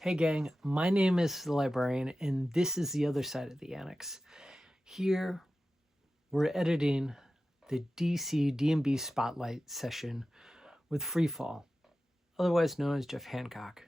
Hey gang, my name is the Librarian, and this is the other side of the Annex. Here, we're editing the DC DnB Spotlight session with Freefall, otherwise known as Jeff Hancock.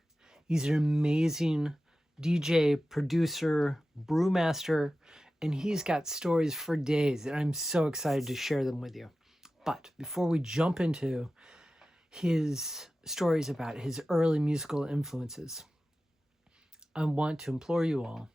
He's an amazing DJ, producer, brewmaster, and he's got stories for days, and I'm so excited to share them with you. But before we jump into his stories about his early musical influences, I want to implore you all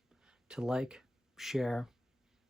to like, share,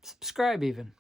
subscribe even,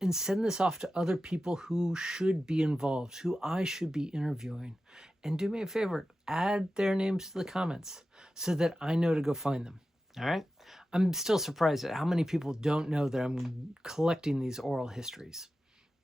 and send this off to other people who should be involved, who I should be interviewing. And do me a favor, add their names to the comments so that I know to go find them. All right? I'm still surprised at how many people don't know that I'm collecting these oral histories.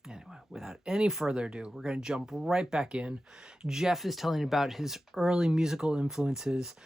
Anyway, without any further ado, we're going to jump right back in. Jeff is telling about his early musical influences.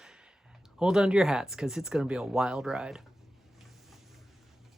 Hold on to your hats, because it's going to be a wild ride.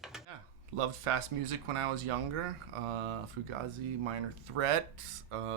Yeah, loved fast music when I was younger. Fugazi, Minor Threat,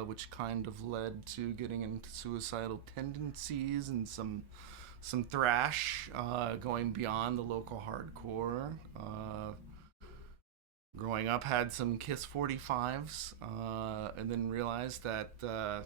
which kind of led to getting into suicidal tendencies and some thrash, going beyond the local hardcore. Growing up, had some Kiss 45s, and then realized that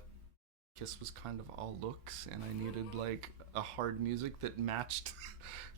Kiss was kind of all looks, and I needed like a hard music that matched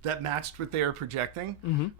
that matched what they were projecting.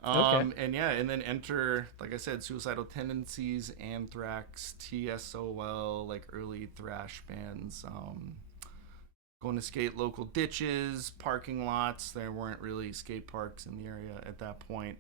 Okay. And yeah, and then enter, like I said, Suicidal Tendencies, Anthrax, TSOL, like early thrash bands. Going to skate local ditches, parking lots. There weren't really skate parks in the area at that point.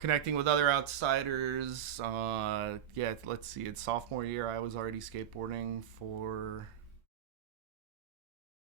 Connecting with other outsiders. Yeah, let's see. It's sophomore year. I was already skateboarding for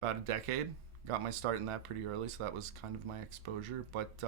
about a decade. Got my start in that pretty early, so that was kind of my exposure. But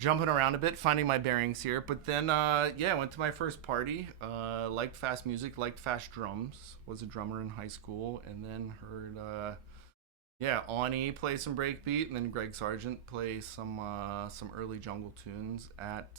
jumping around a bit, finding my bearings here. But then, yeah, went to my first party. Liked fast music, liked fast drums. Was a drummer in high school, and then heard, yeah, Ani play some breakbeat, and then Greg Sargent play some early jungle tunes at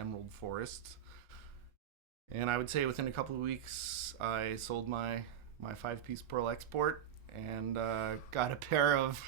Emerald Forest. And I would say within a couple of weeks, I sold my 5-piece Pearl Export and got a pair of,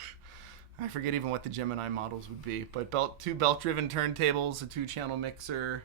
I forget even what the Gemini models would be, but two belt-driven turntables, a 2-channel mixer,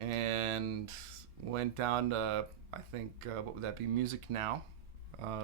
and went down to, I think, what would that be, Music Now,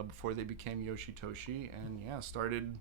before they became Yoshitoshi, and yeah, started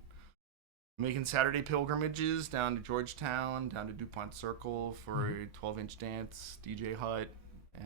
making Saturday pilgrimages down to Georgetown, down to DuPont Circle for a 12-inch dance, DJ Hut,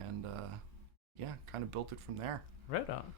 and yeah, kind of built it from there. Right on.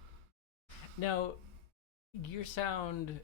Now, your sound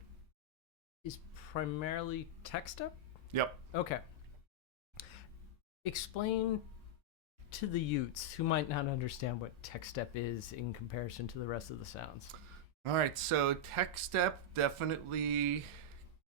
is primarily techstep? Yep. Okay. Explain to the Utes who might not understand what techstep is in comparison to the rest of the sounds. All right, so techstep, definitely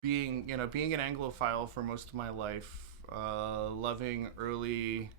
being an Anglophile for most of my life, loving early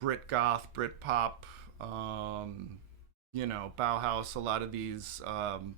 Brit goth, Brit pop, Bauhaus, a lot of these, KMFDM,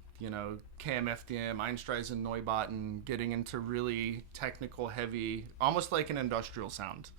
Einstreisen, Neubauten, getting into really technical, heavy, almost like an industrial sound.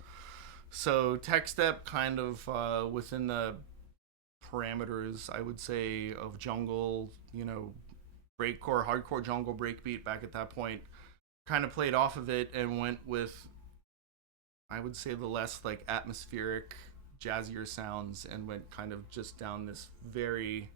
So techstep kind of within the parameters, I would say, of jungle, breakcore, hardcore jungle breakbeat back at that point, kind of played off of it and went with, I would say, the less like atmospheric, jazzier sounds, and went kind of just down this very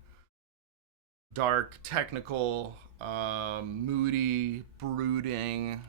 dark, technical, moody, brooding,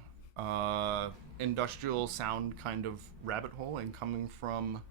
industrial sound kind of rabbit hole, and coming from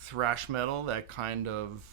thrash metal, that kind of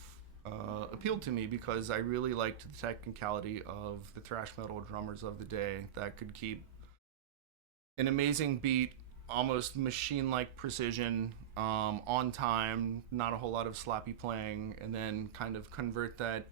appealed to me because I really liked the technicality of the thrash metal drummers of the day that could keep an amazing beat, almost machine-like precision, on time, not a whole lot of sloppy playing, and then kind of convert that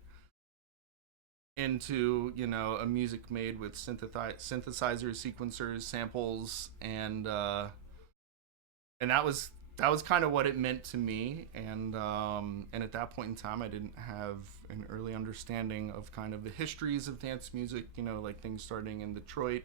into a music made with synthesizers, sequencers, samples, and that was kind of what it meant to me. And at that point in time, I didn't have an early understanding of kind of the histories of dance music, like things starting in Detroit,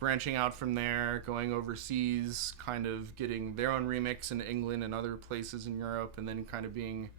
branching out from there, going overseas, kind of getting their own remix in England and other places in Europe, and then kind of being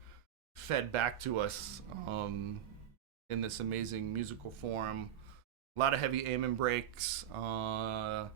fed back to us. in this amazing musical form. A lot of heavy aim breaks. I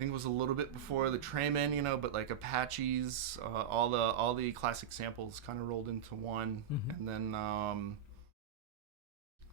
think it was a little bit before the Trayman, but like Apaches, all the classic samples kind of rolled into one, and then I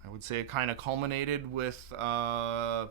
would say it kind of culminated with the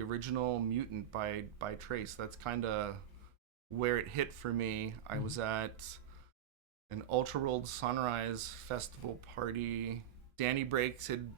original Mutant by Trace. That's kind of where it hit for me. I was at an Ultra Rolled Sunrise festival party. Danny Breaks had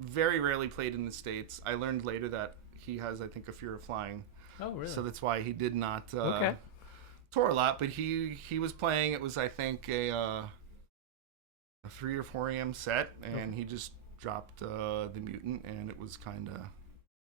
very rarely played in the States. I learned later that he has, I think, a fear of flying. Oh, really? So that's why he did not tour a lot. But he was playing. It was, I think, a 3 or 4 a.m. set, and he just dropped the Mutant, and it was kind of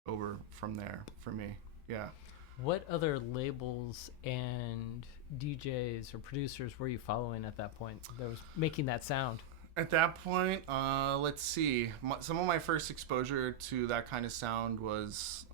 over from there for me. Yeah. What other labels and DJs or producers were you following at that point that was making that sound? At that point, let's see. Some of my first exposure to that kind of sound was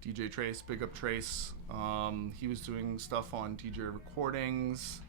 DJ Trace, Big Up Trace. He was doing stuff on DJ Recordings,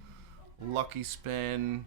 Lucky Spin.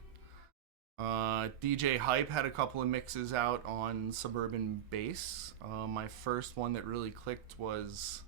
DJ Hype had a couple of mixes out on Suburban Bass. My first one that really clicked was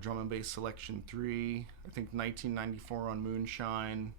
Drum and Bass Selection 3, I think 1994 on Moonshine.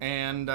And,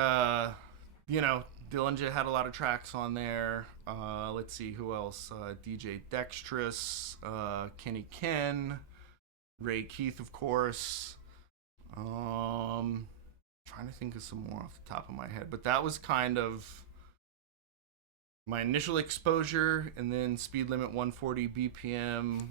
Dillinger had a lot of tracks on there. Let's see, who else? DJ Dextrous, Kenny Ken, Ray Keith, of course. Trying to think of some more off the top of my head. But that was kind of my initial exposure, and then Speed Limit 140 BPM,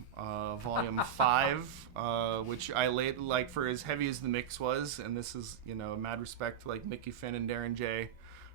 Volume 5, which I laid, like, for as heavy as the mix was, and this is, mad respect to, like, Mickey Finn and Darren J.,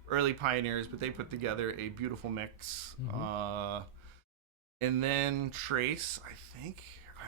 early pioneers, but they put together a beautiful mix. And then Trace, I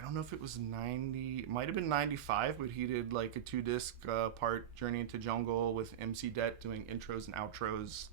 don't know if it was 90, might have been 95, but he did like a 2-disc part, Journey into Jungle, with MC Det doing intros and outros.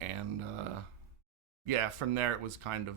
And from there it was kind of,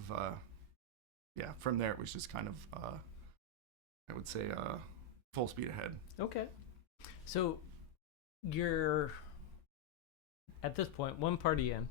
from there it was just kind of, I would say, full speed ahead. Okay. So you're, at this point, one party in,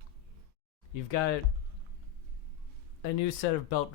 you've got a new set of belt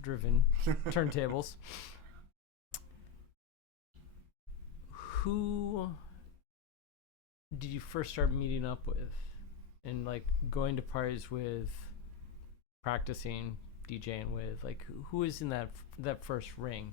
driven turntables. Who did you first start meeting up with and like going to parties with, practicing DJing with? Like, who is in that first ring?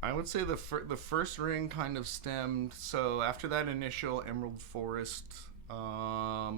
I would say the first ring kind of stemmed, so after that initial Emerald Forest, I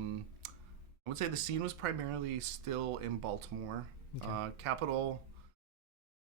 would say the scene was primarily still in Baltimore. Okay. Capitol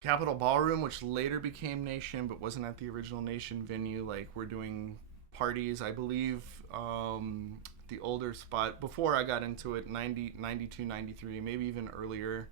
Ballroom, which later became Nation, but wasn't at the original Nation venue. Like, we're doing parties, I believe, the older spot, before I got into it, 90, 92, 93, maybe even earlier.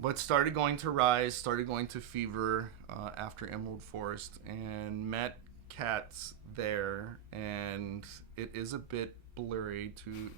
But started going to Rise, started going to Fever after Emerald Forest, and met cats there, and it is a bit blurry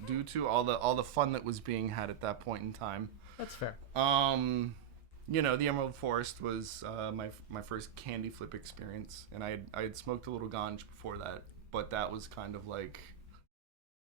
due to all the fun that was being had at that point in time. That's fair. The Emerald Forest was my first candy flip experience, and I had smoked a little ganj before that, but that was kind of like,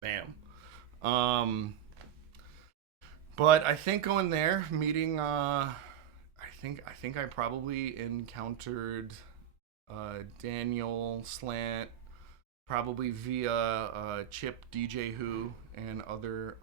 bam. But I think going there, meeting, I think I probably encountered Daniel Slant, probably via Chip DJ Who and other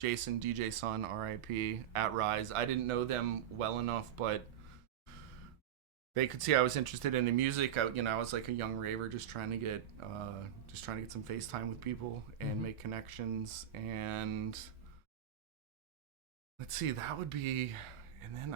Jason DJ Sun, RIP, at Rise. I didn't know them well enough, but they could see I was interested in the music. I was like a young raver, just trying to get some FaceTime with people and make connections. And let's see, that would be, and then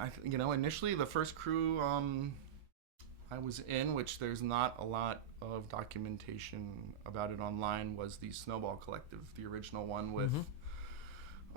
initially the first crew I was in, which there's not a lot of documentation about it online, was the Snowball Collective, the original one with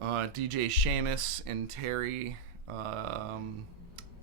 DJ Seamus and Terry.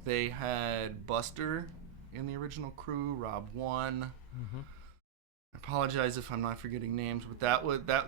They had Buster in the original crew, Rob One. I apologize if I'm not forgetting names, but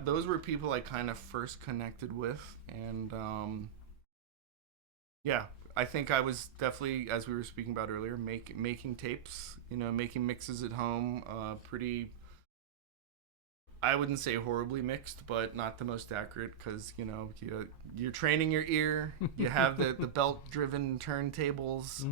those were people I kind of first connected with, and I think I was definitely, as we were speaking about earlier, making tapes, making mixes at home, pretty I wouldn't say horribly mixed, but not the most accurate because, you're training your ear. You have the belt-driven turntables.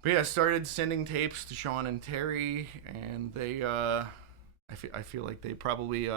But yeah, I started sending tapes to Sean and Terry, and they, I feel like they probably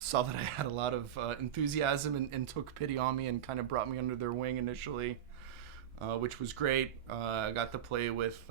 saw that I had a lot of enthusiasm and took pity on me and kind of brought me under their wing initially, which was great. I got to play with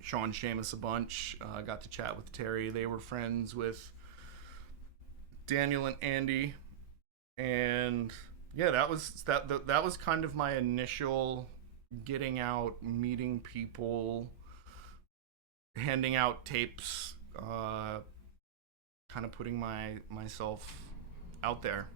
Sean Seamus a bunch. Got to chat with Terry. They were friends with Daniel and Andy, and yeah, that was kind of my initial getting out, meeting people, handing out tapes, kind of putting myself out there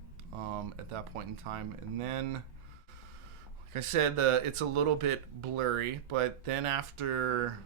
at that point in time. And then, like I said, it's a little bit blurry, but then after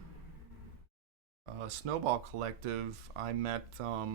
Snowball Collective, I met a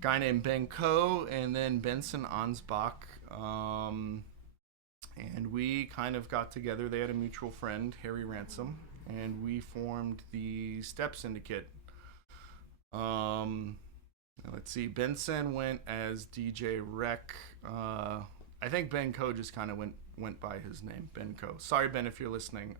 guy named Ben Coe and then Benson Ansbach, and we kind of got together. They had a mutual friend, Harry Ransom, and we formed the Step Syndicate. Let's see, Benson went as DJ Rec. I think Ben Coe just kind of went by his name, Ben Coe. Sorry, Ben, if you're listening.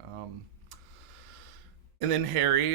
And then Harry,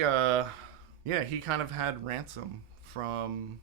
he kind of had Ransom from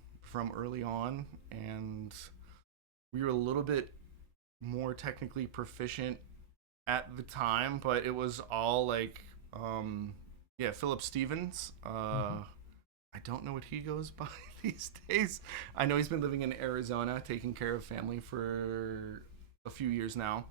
early on, and we were a little bit more technically proficient at the time, but it was all like, Philip Stevens. I don't know what he goes by these days. I know he's been living in Arizona, taking care of family for a few years now.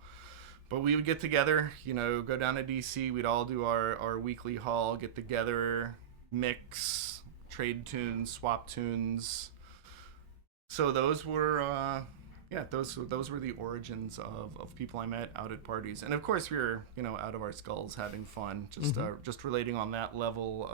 But we would get together, go down to DC. We'd all do our weekly haul, get together, mix, trade tunes, swap tunes. So those were, those were the origins of people I met out at parties. And of course, we were, out of our skulls having fun, just relating on that level,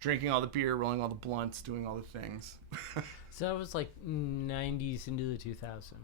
drinking all the beer, rolling all the blunts, doing all the things. So that was like 90s into the 2000s.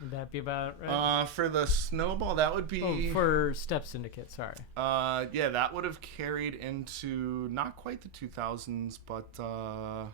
Would that be about right? For the Snowball, that would be... Oh, for Step Syndicate, sorry. That would have carried into not quite the 2000s, but I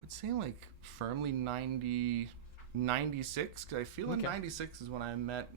would say like firmly 96, because I feel like 96 is when I met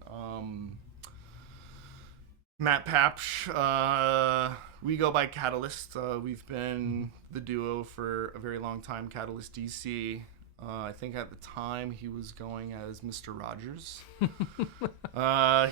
Matt Papsch. We go by Catalyst. We've been the duo for a very long time, Catalyst DC. I think at the time he was going as Mr. Rogers.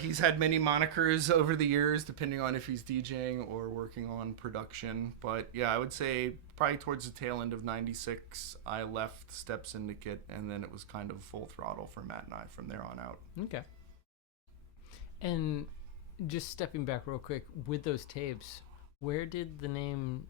He's had many monikers over the years, depending on if he's DJing or working on production. But yeah, I would say probably towards the tail end of 96, I left Step Syndicate, and then it was kind of full throttle for Matt and I from there on out. Okay. And just stepping back real quick, with those tapes, where did the name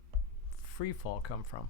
Freefall come from?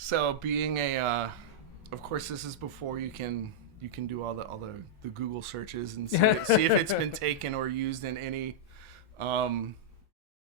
So being of course, this is before you can do all the Google searches and see if it's been taken or used in any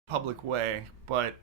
public way. But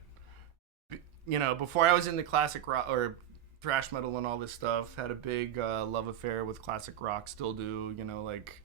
before I was into classic rock or thrash metal and all this stuff, had a big love affair with classic rock. Still do, like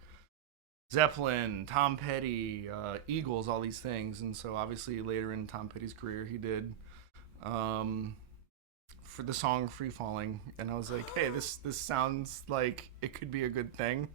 Zeppelin, Tom Petty, Eagles, all these things. And so obviously later in Tom Petty's career, he did for the song Free Falling, and I was like, hey, this sounds like it could be a good thing.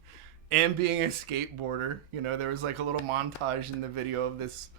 And being a skateboarder, there was like a little montage in the video of this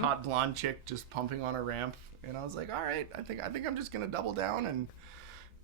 hot blonde chick just pumping on a ramp, and I was like, all right, I think I'm just gonna double down. And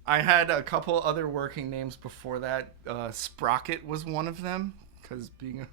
I had a couple other working names before that. Sprocket was one of them, because being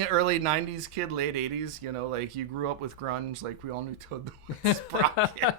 an early 90s kid, late 80s, like you grew up with grunge, like we all knew Toad the Wet Sprocket.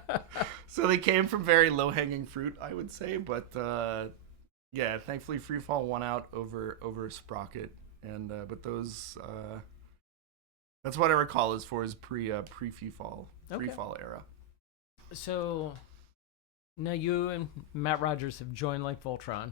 So they came from very low-hanging fruit, I would say. But thankfully Freefall won out over Sprocket. And but those, that's what I recall as far as pre-Freefall era. So now you and Matt Rogers have joined like Voltron.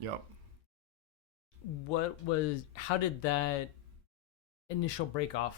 Yep. How did that initial break off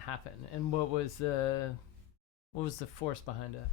happen, and what was the force behind it?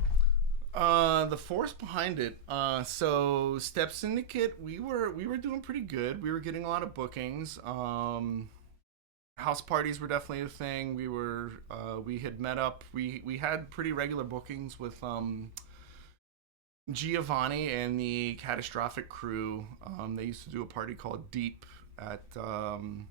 The force behind it, so Step Syndicate, we were doing pretty good. We were getting a lot of bookings. house parties were definitely a thing. We had met up. We had pretty regular bookings with Giovanni and the Catastrophic crew. They used to do a party called Deep at an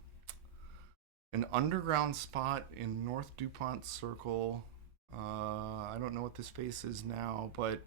underground spot in North DuPont Circle. I don't know what the space is now, but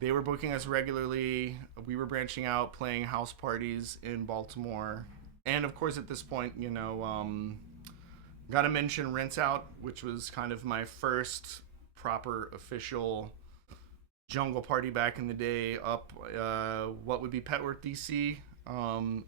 they were booking us regularly. We were branching out, playing house parties in Baltimore. And of course, at this point, gotta mention Rinse Out, which was kind of my first proper official jungle party back in the day up what would be Petworth, DC.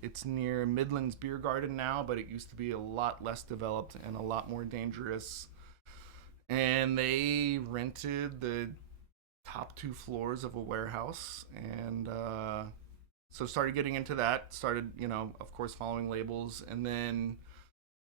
It's near Midlands Beer Garden now, but it used to be a lot less developed and a lot more dangerous. And they rented the top 2 floors of a warehouse, and so started getting into that. Started, of course, following labels, and then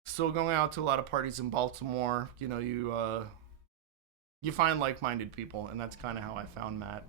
still going out to a lot of parties in Baltimore. You find like-minded people, and that's kind of how I found Matt.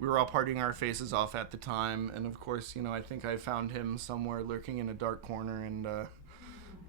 We were all partying our faces off at the time, and of course, I think I found him somewhere lurking in a dark corner, and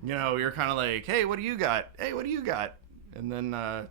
we were kind of like, hey, what do you got? Hey, what do you got? And then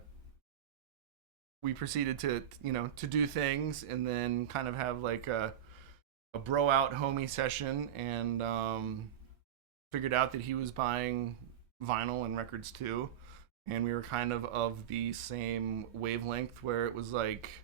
we proceeded to do things, and then kind of have like a bro out homie session, and figured out that he was buying vinyl and records too, and we were kind of the same wavelength, where it was like,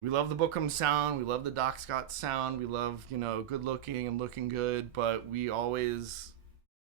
we love the Bookham sound, we love the Doc Scott sound, we love good looking and looking good, but we always,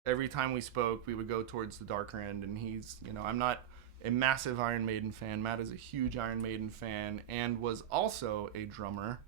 every time we spoke, we would go towards the darker end. And he's, I'm not a massive Iron Maiden fan. Matt is a huge Iron Maiden fan and was also a drummer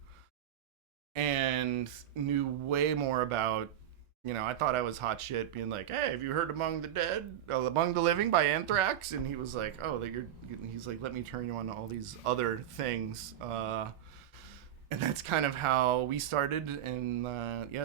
and knew way more about, I thought I was hot shit being like, hey, have you heard Among the Living by Anthrax? And he was like, oh, he's like, let me turn you on to all these other things. And that's kind of how we started, and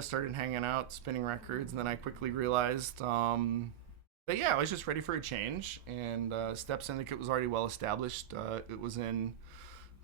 started hanging out, spinning records. And then I quickly realized but I was just ready for a change, and Step Syndicate was already well established. It was in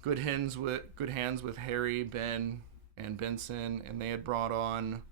good hands with Harry, Ben, and Benson, and they had brought on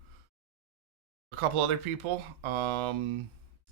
a couple other people,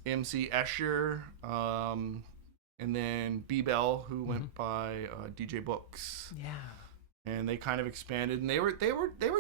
MC Escher, and then B Bell, who went by DJ Books. Yeah. And they kind of expanded, and they were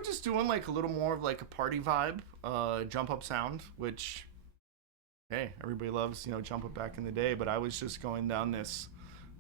just doing like a little more of like a party vibe, jump up sound, which, hey, everybody loves, jump up back in the day. But I was just going down this.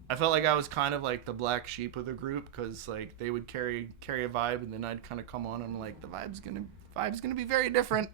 I felt like I was kind of like the black sheep of the group, because like they would carry a vibe, and then I'd kind of come on and I'm like, the vibe's gonna be very different.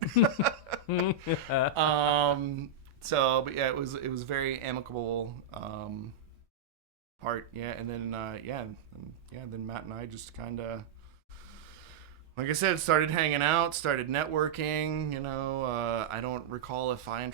So, but yeah, it was very amicable part, and then then Matt and I just kind of, like I said, started hanging out, started networking. I don't recall if I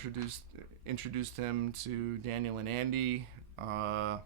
introduced him to Daniel and Andy, but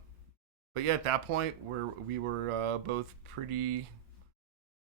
yeah, at that point we were both pretty,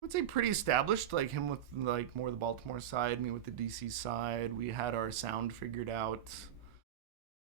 I would say pretty established, like him with like more the Baltimore side, me with the DC side. We had our sound figured out.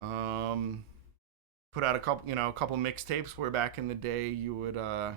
Put out a couple mixtapes where back in the day you would oh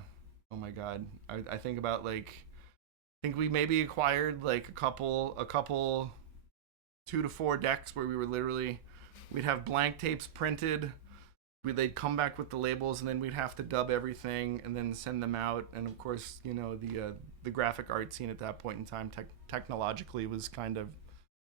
my god, I think about like, I think we maybe acquired like a couple 2 to 4 decks where we were literally, we'd have blank tapes printed. They'd come back with the labels, and then we'd have to dub everything and then send them out. And of course, the graphic art scene at that point in time technologically was kind of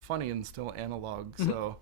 funny and still analog. So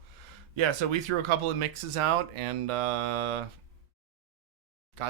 yeah, so we threw a couple of mixes out, and got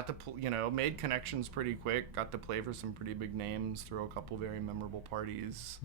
to made connections pretty quick. Got to play for some pretty big names, throw a couple very memorable parties,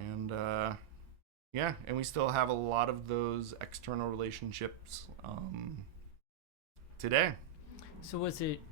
and and we still have a lot of those external relationships today. So was it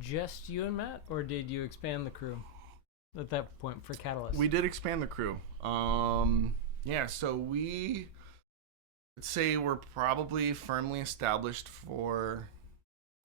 just you and Matt, or did you expand the crew at that point for Catalyst? We did expand the crew. So we, let's say we're probably firmly established for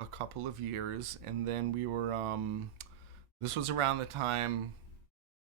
a couple of years, and then we were this was around the time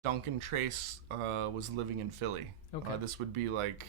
Duncan Trace was living in Philly. Okay. This would be like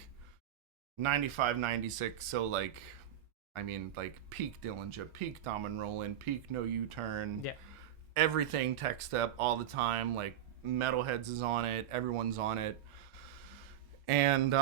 95, 96, so like, I mean, like peak Dillinger, peak Dom and Roland, peak No U-Turn. Yeah. Everything techstep all the time. Like Metalheads is on it. Everyone's on it. And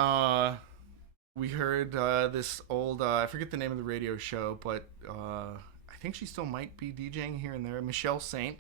we heard this old, I forget the name of the radio show, but I think she still might be DJing here and there, Michelle Saint.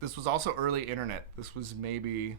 This was also early internet. This was maybe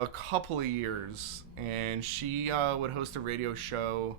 a couple of years, and she would host a radio show,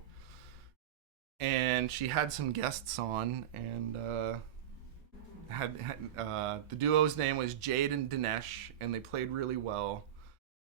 and she had some guests on, and the duo's name was Jade and Dinesh, and they played really well.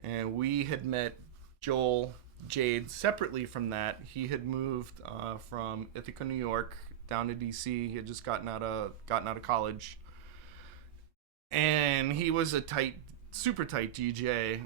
And we had met Jade separately from that. He had moved from Ithaca, New York, down to DC. He had just gotten out of college, and he was a super tight DJ.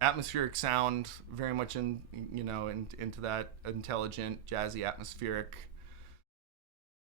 Atmospheric sound, very much into that intelligent, jazzy, atmospheric.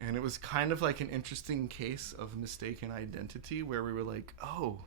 And it was kind of like an interesting case of mistaken identity, where we were like, oh,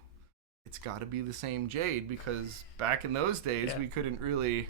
it's got to be the same Jade, because back in those days we couldn't really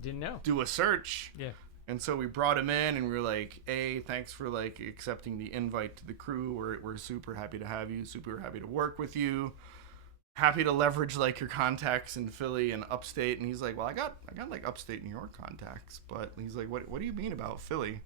do a search. Yeah. And so we brought him in, and we were like, hey, thanks for like accepting the invite to the crew. We're super happy to have you, super happy to work with you, happy to leverage like your contacts in Philly and upstate. And he's like, well, I got like upstate New York contacts, but he's like, what do you mean about Philly?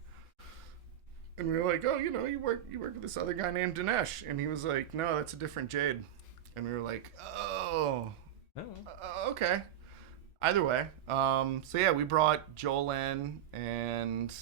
And we were like, oh, you work with this other guy named Dinesh. And he was like, no, that's a different Jade. And we were like, oh. Okay. Either way. So yeah, we brought Joel in, and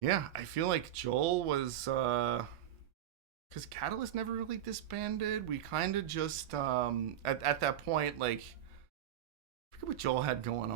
yeah, I feel like Joel was, because Catalyst never really disbanded. We kind of just, at that point, like, I forget what Joel had going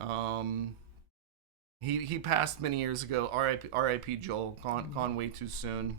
on. He passed many years ago. R.I.P. Joel, gone way too soon.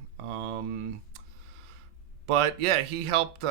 But yeah, he helped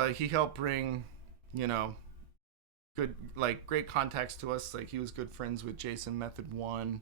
bring, good, like, great contacts to us. Like, he was good friends with Jason Method 1,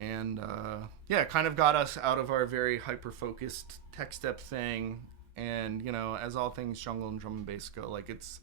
and kind of got us out of our very hyper focused techstep thing. And as all things jungle and drum and bass go, like, it's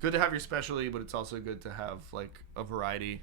good to have your specialty, but it's also good to have like a variety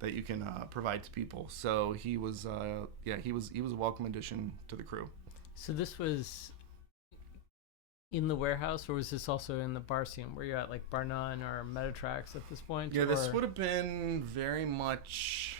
that you can provide to people. So he was a welcome addition to the crew. So this was in the warehouse, or was this also in the bar scene? Were you at like Bar None or Metatrax at this point? Yeah, this would have been very much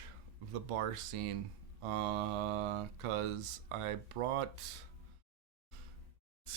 the bar scene, because I brought,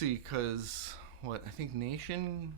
I think Nation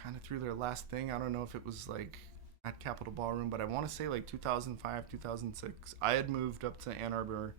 kind of threw their last thing. I don't know if it was like at Capitol Ballroom, but I want to say like 2005, 2006. I had moved up to Ann Arbor,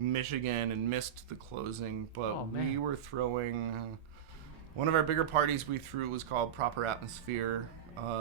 Michigan, and missed the closing, but we were throwing one of our bigger parties we threw was called Proper Atmosphere.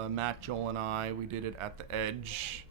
Matt, Joel, and we did it at the Edge.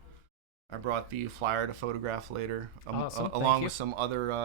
I brought the flyer to photograph later, along with some other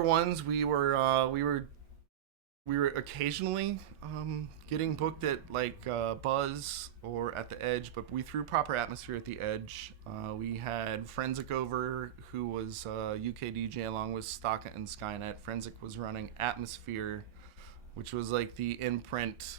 ones. We were occasionally getting booked at like Buzz or at the Edge, but we threw Proper Atmosphere at the Edge. We had Forensic over, who was UK DJ, along with Stocka and Skynet. Forensic was running Atmosphere, which was like the imprint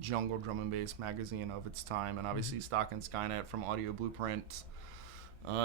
jungle drum and bass magazine of its time, and obviously Stocka and Skynet from Audio Blueprint,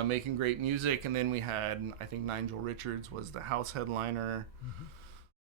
making great music. And then we had, I think, Nigel Richards was the house headliner.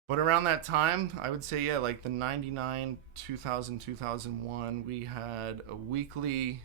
But around that time, I would say, like the 99, 2000, 2001, we had a weekly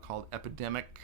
called Epidemic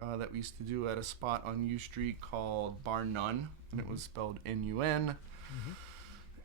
that we used to do at a spot on U Street called Bar None, and it was spelled N-U-N.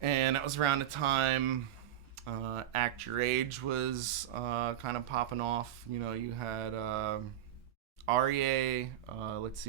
And that was around the time Act Your Age was kind of popping off. You had REA.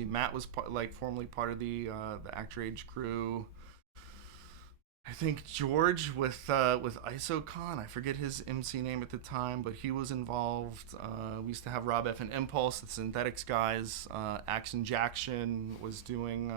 Matt was formerly part of the Act Your Age crew. I think George with IsoCon, I forget his MC name at the time, but he was involved. We used to have Rob F and Impulse, the Synthetics guys. Action Jackson was doing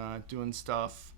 stuff.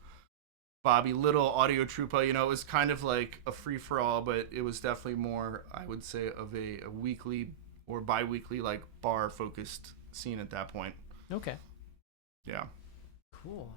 Bobby Little, Audio Troupa. It was kind of like a free for all, but it was definitely more, I would say, of a weekly or bi-weekly like bar focused scene at that point. Okay. Yeah. Cool.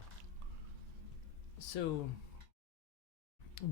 So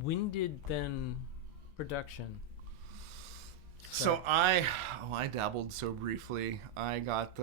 when did then production start? So I dabbled so briefly. I got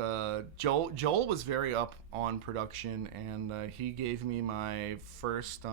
Joel was very up on production, and he gave me my first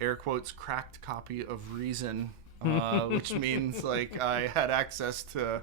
air quotes cracked copy of Reason which means like I had access to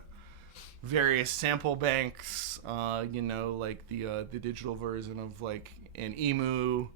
various sample banks, like the digital version of like an emu,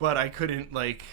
but I couldn't like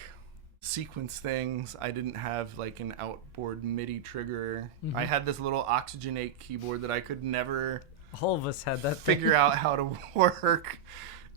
sequence things. I didn't have like an outboard MIDI trigger. I had this little Oxygenate keyboard that I could never All of us had that figure out how to work.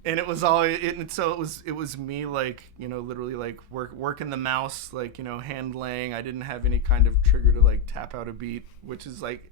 And it was all it was me like, literally like working the mouse, like, hand laying. I didn't have any kind of trigger to like tap out a beat, which is like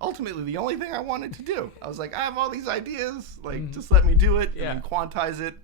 ultimately the only thing I wanted to do. I was like, I have all these ideas, like just let me do it and then quantize it.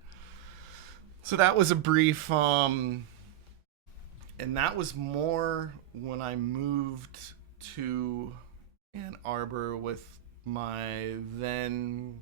So that was a brief and that was more when I moved to Ann Arbor with my then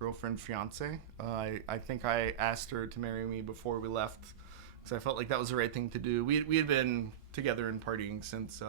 girlfriend, fiance. I think I asked her to marry me before we left because I felt like that was the right thing to do. We had been together and partying since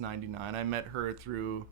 '99. I met her through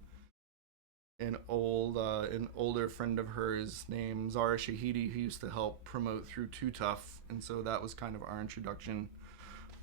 an older friend of hers named Zara Shahidi, who used to help promote through Too Tough, and so that was kind of our introduction.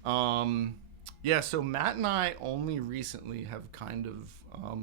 So Matt and I only recently have kind of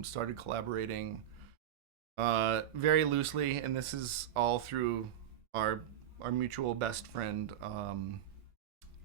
started collaborating very loosely, and this is all through our mutual best friend,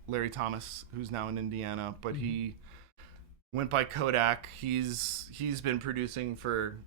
Larry Thomas, who's now in Indiana, but he went by Kodak. He's been producing for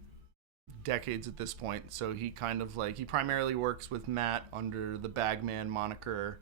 decades at this point, so he kind of like, he primarily works with Matt under the Bagman moniker,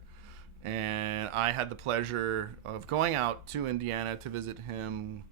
and I had the pleasure of going out to Indiana to visit him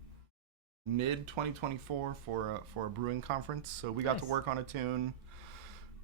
mid 2024 for a brewing conference. So we got to work on a tune.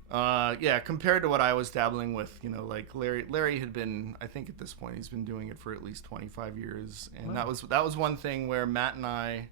Compared to what I was dabbling with, like Larry had been, I think at this point he's been doing it for at least 25 years, and that was one thing where Matt and I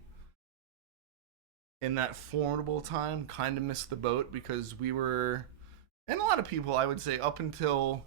in that formidable time kind of missed the boat, because we were, and a lot of people, I would say, up until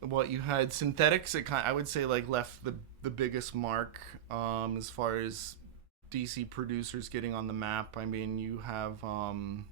what you had Synthetics, I would say like left the biggest mark as far as DC producers getting on the map. I mean, you have I'm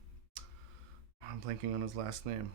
blanking on his last name.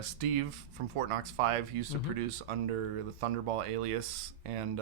Steve from Fort Knox 5 used to produce under the Thunderball alias, and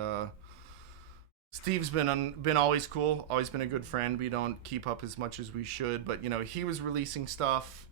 Steve's been always cool, always been a good friend. We don't keep up as much as we should, but he was releasing stuff.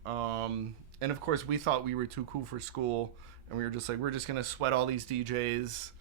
And of course, we thought we were too cool for school, and we were just like, we're just gonna sweat all these DJs,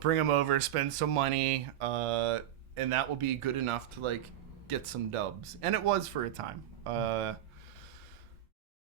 bring them over, spend some money, and that will be good enough to like get some dubs. And it was for a time.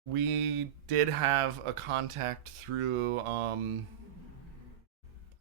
We did have a contact through. I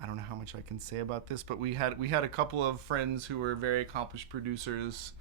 don't know how much I can say about this, but we had a couple of friends who were very accomplished producers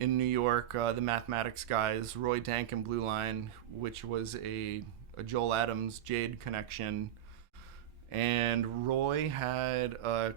in New York, the mathematics guys, Roy Dank and Blue Line, which was a Joel Adams Jade connection. And Roy had a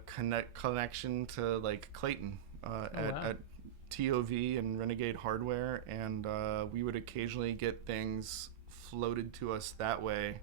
connection to like Clayton at TOV and Renegade Hardware, and we would occasionally get things floated to us that way.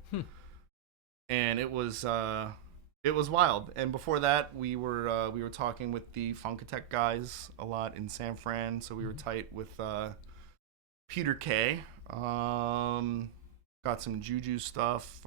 And it was wild. And before that, we were talking with the Funkatech guys a lot in San Fran, so we were tight with Peter K. Got some Juju stuff,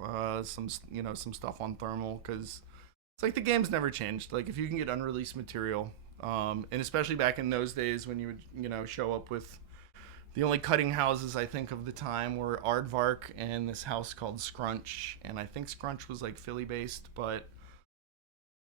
some stuff on Thermal, because it's like the game's never changed. Like if you can get unreleased material, and especially back in those days when you would show up with the only cutting houses I think of the time were Aardvark and this house called Scrunch, and I think Scrunch was like Philly based, but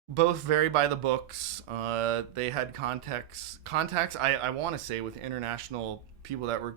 both very by the books. They had contacts. I want to say with international people that were,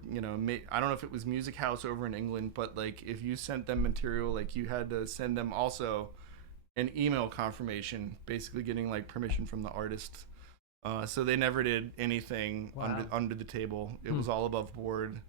I don't know if it was Music House over in England, but like if you sent them material, like you had to send them also an email confirmation, basically getting like permission from the artist. So they never did anything under the table. It was all above board.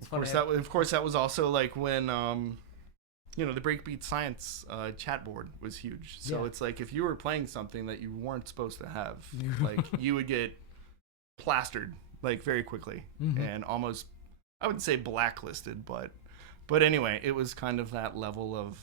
Of course, that was also like when the Breakbeat Science chat board was huge. So it's like if you were playing something that you weren't supposed to have, like you would get plastered like very quickly and almost, I would say, blacklisted. But anyway, it was kind of that level of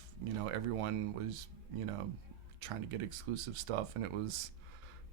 everyone was trying to get exclusive stuff, and it was,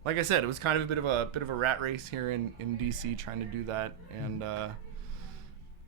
like I said, it was kind of a bit of a rat race here in DC trying to do that.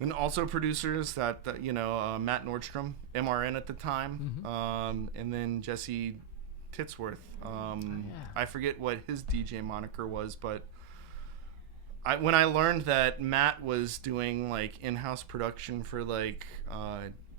And also producers that Matt Nordstrom, MRN at the time, and then Jesse Titsworth. Yeah. I forget what his DJ moniker was, but when I learned that Matt was doing like in-house production for like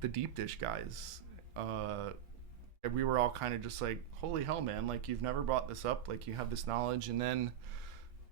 the Deep Dish guys, we were all kind of just like, holy hell, man, like you've never brought this up, like you have this knowledge. And then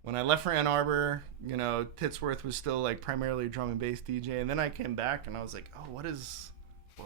when I left for Ann Arbor, you know, Titsworth was still like primarily drum and bass DJ, and then I came back and I was like, oh, what is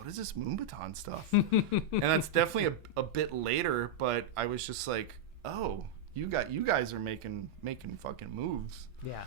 this Moonbaton stuff? And that's definitely a bit later, but I was just like, oh, you guys are making fucking moves. Yeah.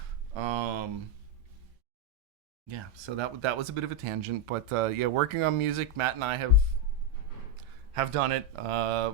Yeah, so that was a bit of a tangent, but yeah, working on music, Matt and I have done it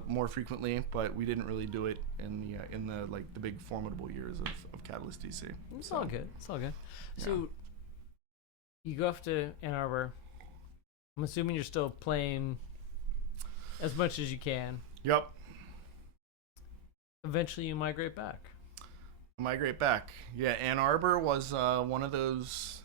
more frequently, but we didn't really do it in the like the big formidable years of Catalyst DC. It's all good. It's all good. Yeah. So you go off to Ann Arbor. I'm assuming you're still playing as much as you can. Yep. Eventually you migrate back. Yeah, Ann Arbor was one of those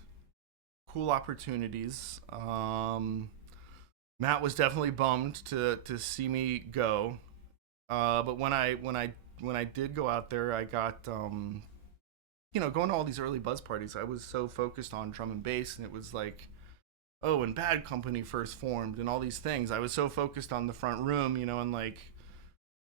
cool opportunities. Matt was definitely bummed to see me go, but when I did go out there, I got you know, going to all these early buzz parties. I was so focused on drum and bass, and it was like, oh, when Bad Company first formed and all these things. I was so focused on the front room, you know, and like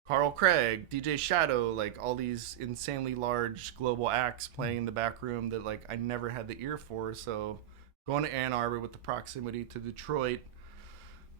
Carl Craig, DJ Shadow, like all these insanely large global acts playing in the back room that like I never had the ear for. So going to Ann Arbor with the proximity to Detroit,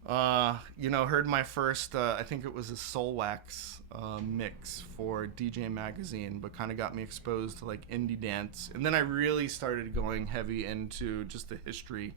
you know, heard my first, I think it was a Soul Wax mix for DJ Magazine, but kind of got me exposed to like indie dance. And then I really started going heavy into just the history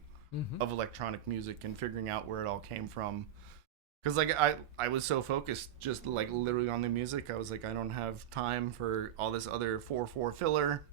of electronic music and figuring out where it all came from. Because like I was so focused just like literally on the music. I was like, I don't have time for all this other 4/4 filler.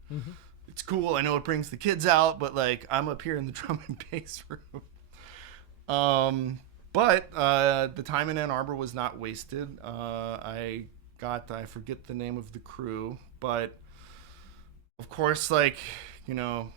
It's cool, I know it brings the kids out, but like I'm up here in the drum and bass room. But the time in Ann Arbor was not wasted. I forget the name of the crew, but of course, like, you know,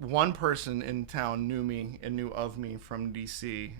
one person in town knew me and knew of me from DC.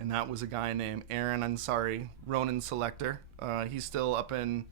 And that was a guy named Aaron Ansari, Ronin Selector. He's still up in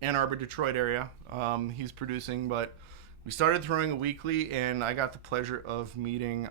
Ann Arbor, Detroit area. He's producing, but we started throwing a weekly, and I got the pleasure of meeting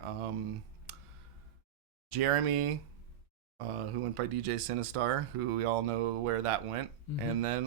Jeremy, who went by DJ Sinistar, who we all know where that went, and then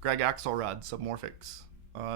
Greg Axelrod, Submorphics.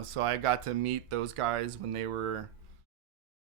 So I got to meet those guys when they were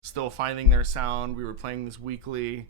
still finding their sound. We were playing this weekly.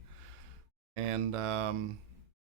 And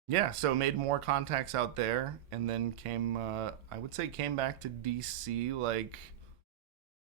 yeah, so made more contacts out there, and then came back to DC like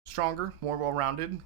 stronger, more well-rounded.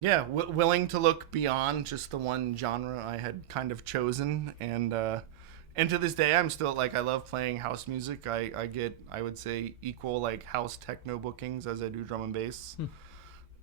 Yeah, willing to look beyond just the one genre I had kind of chosen, and to this day, I'm still like, I love playing house music. I get, I would say, equal like house techno bookings as I do drum and bass,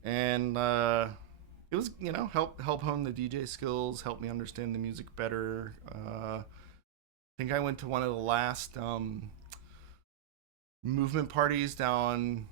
and it was, you know, help hone the DJ skills, help me understand the music better. I think I went to one of the last movement parties downtown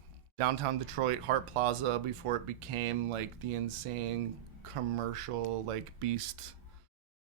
Detroit, Hart Plaza, before it became like the insane commercial like beast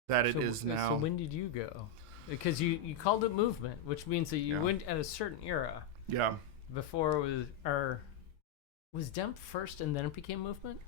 that it is now. So when did you go? Because you called it movement, which means that you went at a certain era. Yeah. Before was Demp first and then it became movement?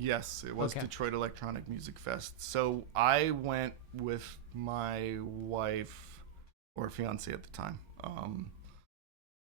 Yes, it was Detroit Electronic Music Fest. So I went with my wife, or fiance at the time.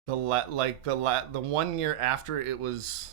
The 1 year after, it was,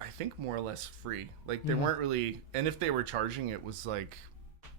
I think, more or less free. Like they weren't really, and if they were charging, it was like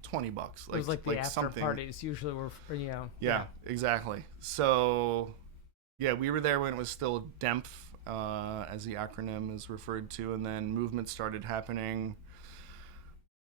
$20. Like, it was like the after parties usually were, Yeah, exactly. So yeah, we were there when it was still DEMF. As the acronym is referred to, and then movement started happening.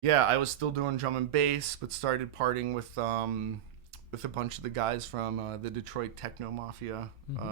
Yeah, I was still doing drum and bass, but started partying with a bunch of the guys from the Detroit Techno Mafia,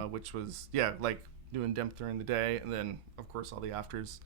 which was like doing DEMP during the day, and then of course all the afters.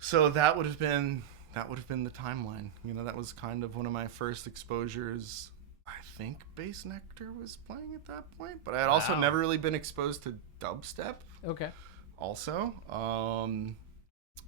So that would have been the timeline. You know, that was kind of one of my first exposures. I think Bass Nectar was playing at that point, but I had also never really been exposed to dubstep. Okay. Also,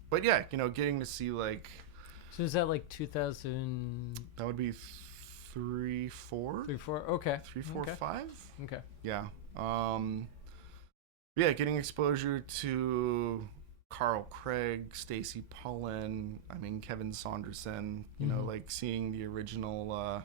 but yeah, you know, getting to see like. So is that like 2000? That would be 3, 4. 3, 4. Okay. 3, 4, okay. 5. Okay. Yeah. Yeah, getting exposure to Carl Craig, Stacy Pullen, I mean Kevin Saunderson, you know, like seeing the original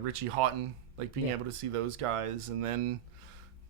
Richie Houghton, like being able to see those guys, and then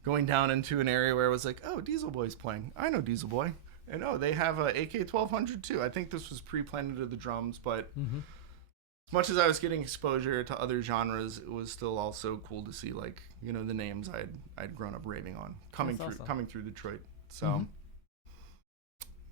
going down into an area where I was like, oh, Diesel Boy's playing. I know Diesel Boy. And oh, they have a AK-1200 too. I think this was pre-Planet of the Drums, but as much as I was getting exposure to other genres, it was still also cool to see, like, you know, the names I'd grown up raving on coming through Detroit. So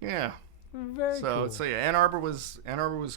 yeah, very cool. So yeah, Ann Arbor was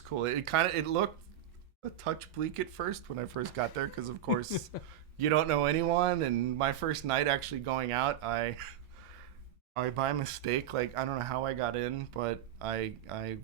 cool. It looked a touch bleak at first when I first got there because of course you don't know anyone. And my first night actually going out, I by mistake, like I don't know how I got in, but I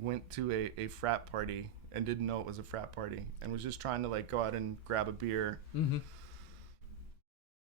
went to a frat party and didn't know it was a frat party and was just trying to like go out and grab a beer.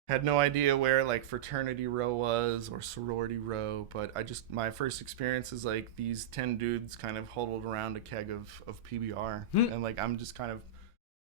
Had no idea where like fraternity row was or sorority row, but my first experience is like these 10 dudes kind of huddled around a keg of PBR and like I'm just kind of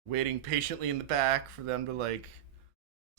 waiting patiently in the back for them to like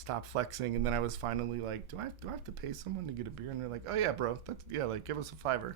stop flexing, and then I was finally like, do I have to pay someone to get a beer? And they're like, oh yeah, bro, like give us a $5.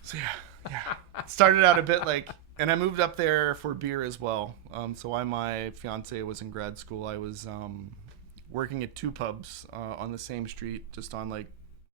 So yeah, started out a bit like, and I moved up there for beer as well. So while my fiance was in grad school, I was working at 2 pubs on the same street, just on like,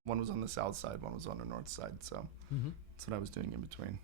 one was on the south side, one was on the north side. So that's what I was doing in between.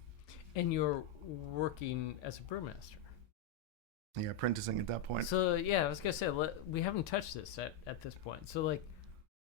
And you're working as a brewmaster. Yeah, apprenticing at that point. So yeah, I was gonna say we haven't touched this at this point. So like,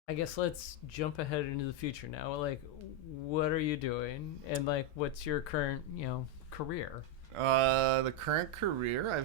I guess let's jump ahead into the future now. Like, what are you doing, and like, what's your current career? The current career, I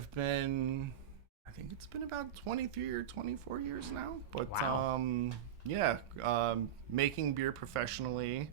think it's been about 23 or 24 years now. But wow. Making beer professionally.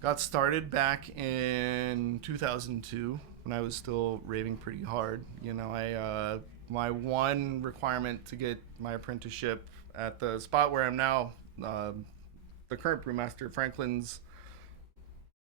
Got started back in 2002 when I was still raving pretty hard. You know, my one requirement to get my apprenticeship at the spot where I'm now, the current brewmaster, Franklin's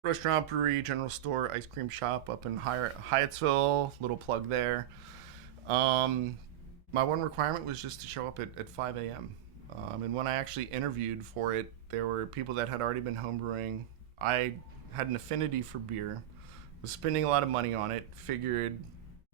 Restaurant, Brewery, General Store, Ice Cream Shop up in Hyattsville, little plug there. My one requirement was just to show up at 5 a.m. And when I actually interviewed for it, there were people that had already been homebrewing. I had an affinity for beer, was spending a lot of money on it, figured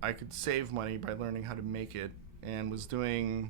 I could save money by learning how to make it, and was doing...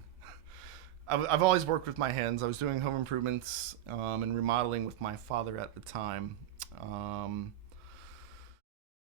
I've always worked with my hands. I was doing home improvements and remodeling with my father at the time.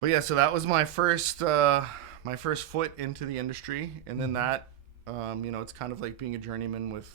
But yeah, so that was my first foot into the industry, and then that, it's kind of like being a journeyman with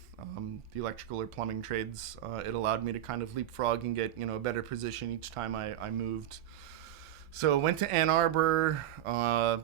the electrical or plumbing trades. It allowed me to kind of leapfrog and get a better position each time I moved. So went to Ann Arbor. I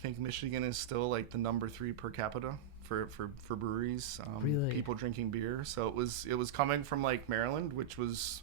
think Michigan is still like the number 3 per capita for breweries. Really? People drinking beer. So it was coming from like Maryland, which was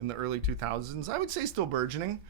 in the early 2000s. I would say still burgeoning,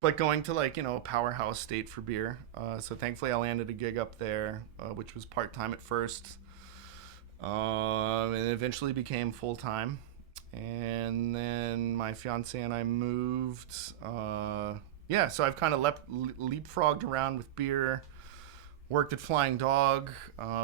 but going to like a powerhouse state for beer. So thankfully I landed a gig up there, which was part-time at first, and eventually became full-time. And then my fiance and I moved. So I've kind of leapfrogged around with beer. Worked at Flying Dog,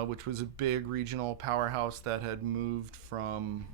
which was a big regional powerhouse that had moved from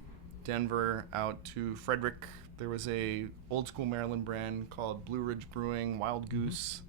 Denver out to Frederick. There was a old school Maryland brand called Blue Ridge Brewing, Wild Goose.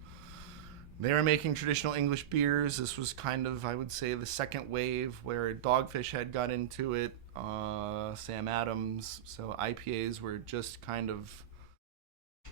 They were making traditional English beers. This was kind of, I would say, the second wave where Dogfish Head got into it, Sam Adams. So IPAs were just kind of...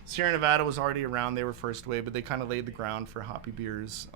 Sierra Nevada was already around. They were first wave, but they kind of laid the ground for hoppy beers.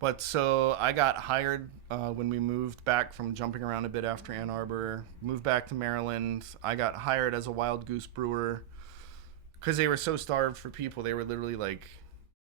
But so I got hired when we moved back from jumping around a bit after Ann Arbor, moved back to Maryland. I got hired as a Wild Goose brewer because they were so starved for people. They were literally like,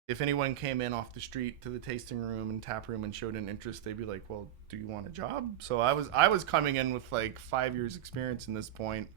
if anyone came in off the street to the tasting room and tap room and showed an interest, they'd be like, well, do you want a job? So I was coming in with like 5 years experience in this point.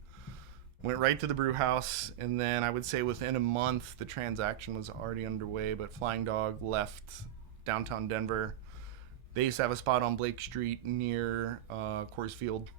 Went right to the brew house, and then I would say within a month the transaction was already underway, but Flying Dog left downtown Denver. They used to have a spot on Blake Street near Coors Field.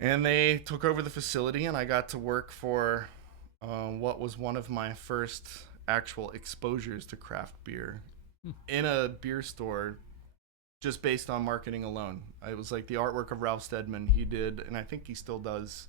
And they took over the facility, and I got to work for what was one of my first actual exposures to craft beer in a beer store just based on marketing alone. It was like the artwork of Ralph Steadman he did, and I think he still does.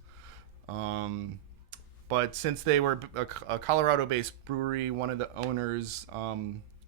But since they were a Colorado-based brewery, one of the owners,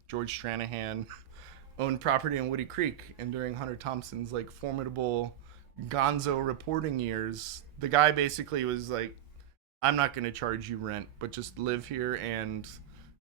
George Stranahan, owned property in Woody Creek, and during Hunter Thompson's like formidable gonzo reporting years, the guy basically was like, I'm not going to charge you rent, but just live here and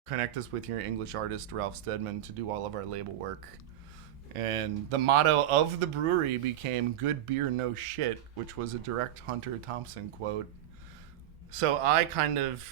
connect us with your English artist, Ralph Steadman, to do all of our label work. And the motto of the brewery became "Good beer, no shit," which was a direct Hunter Thompson quote. So I kind of,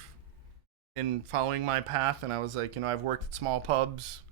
in following my path, and I was like, I've worked at small pubs,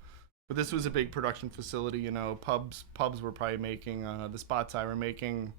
but this was a big production facility. Pubs were probably making, the spots I were making,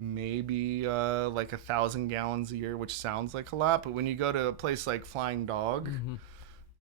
maybe like 1,000 gallons a year, which sounds like a lot, but when you go to a place like Flying Dog,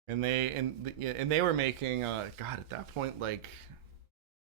and they were making God, at that point, like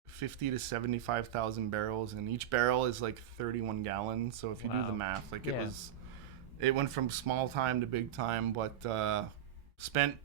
50 to 75,000 barrels, and each barrel is like 31 gallons. So if you do the math, like it went from small time to big time. But spent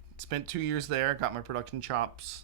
2 years there, got my production chops.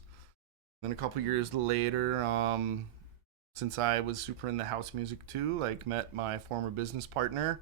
Then a couple years later, since I was super into house music too, like met my former business partner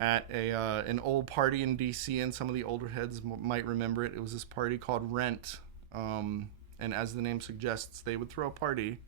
at an old party in DC, and some of the older heads might remember it. It was this party called Rent, and as the name suggests, they would throw a party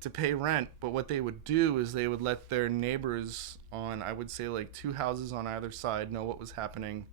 to pay rent, but what they would do is they would let their neighbors on, I would say, like 2 houses on either side know what was happening.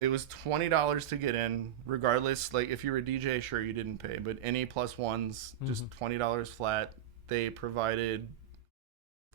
It was $20 to get in, regardless. Like, if you were a DJ, sure, you didn't pay, but any plus ones, just $20 flat. They provided,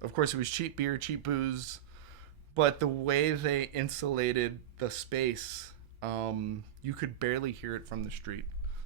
of course, it was cheap beer, cheap booze, but the way they insulated the space, you could barely hear it from the street.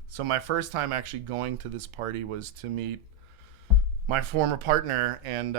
So my first time actually going to this party was to meet my former partner, and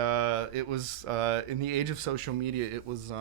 it was in the age of social media. It was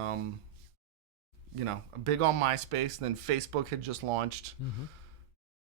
big on MySpace, and then Facebook had just launched. And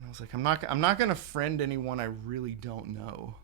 I was like, I'm not gonna friend anyone I really don't know.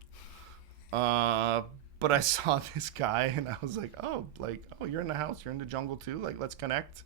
But I saw this guy, and I was like, oh, you're in the house, you're in the jungle too, like, let's connect.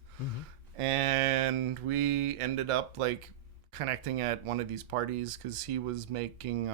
And we ended up like connecting at one of these parties because he was making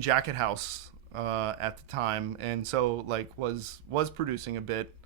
Jacket House at the time, and so like was producing a bit,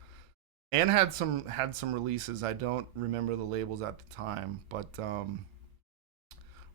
and had some releases. I don't remember the labels at the time, but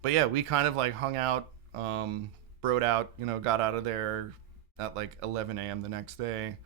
yeah, we kind of like hung out, broed out, got out of there at like 11 a.m. the next day.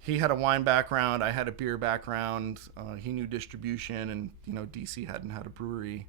He had a wine background, I had a beer background. He knew distribution, and DC hadn't had a brewery,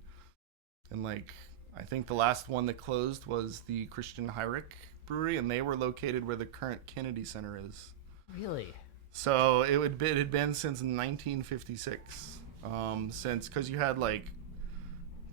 and like I think the last one that closed was the Christian Heinrich Brewery, and they were located where the current Kennedy Center is. Really? So it had been since 1956, because you had like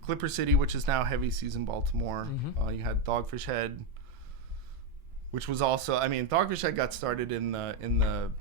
Clipper City, which is now Heavy Season Baltimore. You had Dogfish Head, which was also, Dogfish Head got started in the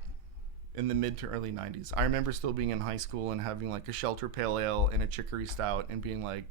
mid to early 90s. I remember still being in high school and having like a Shelter Pale Ale and a Chicory Stout and being like,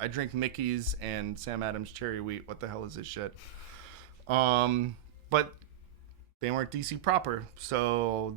I drink Mickey's and Sam Adams Cherry Wheat. What the hell is this shit? But they weren't DC proper. So,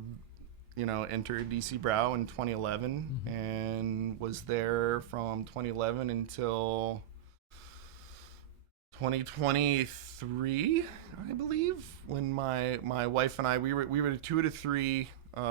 entered DC Brow in 2011 and was there from 2011 until 2023, I believe, when my wife and I, we were the 2 to 3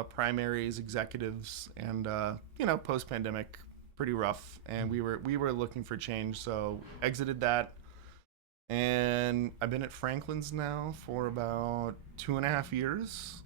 primaries executives, and post pandemic, pretty rough, and we were looking for change, so exited that, and I've been at Franklin's now for about 2.5 years.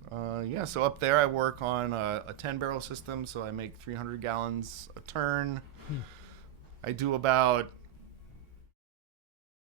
So up there I work on a 10 barrel system, so I make 300 gallons a turn. I do about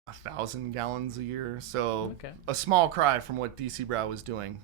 1,000 gallons a year, so a small cry from what DC Brow was doing,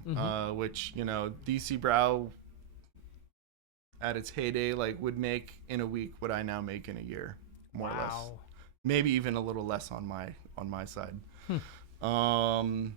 which DC Brow at its heyday like would make in a week what I now make in a year, more or less, maybe even a little less on my side. So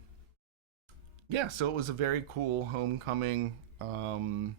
it was a very cool homecoming, to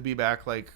be back like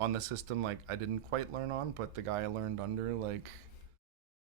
on the system. Like, I didn't quite learn on, but the guy I learned under like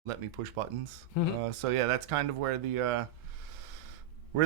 let me push buttons. So yeah, that's kind of where the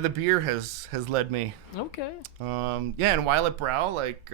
beer has led me. Okay. And while at Brow, like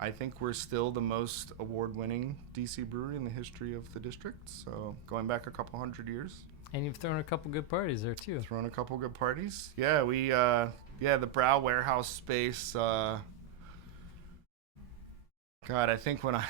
I think we're still the most award-winning DC brewery in the history of the district. So going back a couple hundred years. And you've thrown a couple good parties there too. Thrown a couple good parties. Yeah, the Brow warehouse space. God, I think when I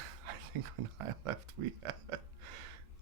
left,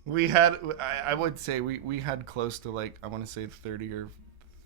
I would say we had close to, like, I want to say 30 or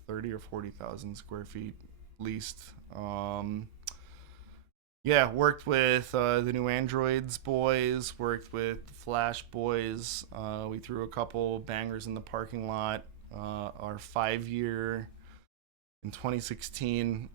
40,000 square feet leased. Yeah, worked with the New Androids boys, worked with the Flash boys. We threw a couple bangers in the parking lot. Our 5-year in 2016,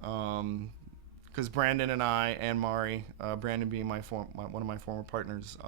because Brandon and I and Mari, Brandon being one of my former partners,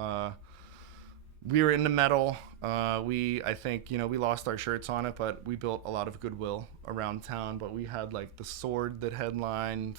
we were into metal. I think, we lost our shirts on it, but we built a lot of goodwill around town. But we had, like, the Sword that headlined.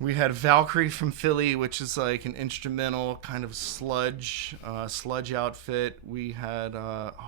We had Valkyrie from Philly, which is like an instrumental kind of sludge outfit. We had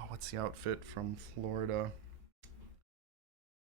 what's the outfit from Florida?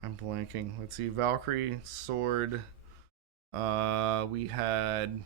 I'm blanking. Let's see, Valkyrie, Sword. We had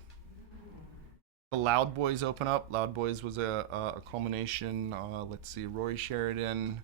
the Loud Boys open up. Loud Boys was a culmination. Let's see, Rory Sheridan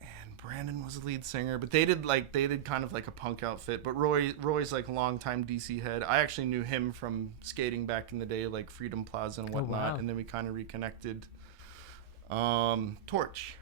and Brandon was the lead singer, but they did kind of like a punk outfit. But Roy's like a longtime DC head. I actually knew him from skating back in the day, like Freedom Plaza and whatnot. Oh, wow. And then we kind of reconnected. Torch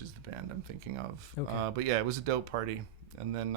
is the band I'm thinking of. Okay. But yeah, it was a dope party. And then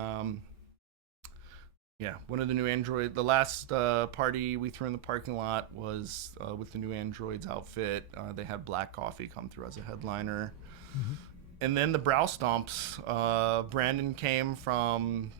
one of the New Android, the last party we threw in the parking lot was with the New Androids outfit. They had Black Coffee come through as a headliner. Mm-hmm. And then the Brow Stomps. Brandon came from,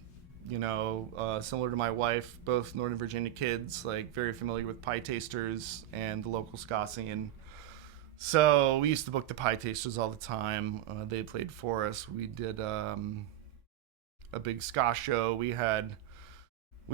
similar to my wife, both Northern Virginia kids, like very familiar with Pie Tasters and the local ska scene. So we used to book the Pie Tasters all the time. They played for us. We did a big ska show. We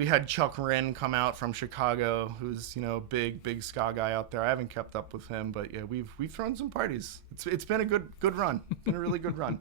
had Chuck Wren come out from Chicago, who's big ska guy out there. I haven't kept up with him, but yeah, we've thrown some parties. It's been a good run. It's been a really good run.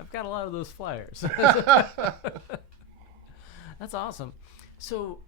I've got a lot of those flyers. That's awesome. So,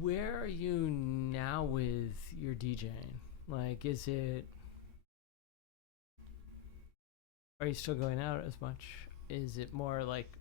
where are you now with your DJing? Like, are you still going out as much? Is it more like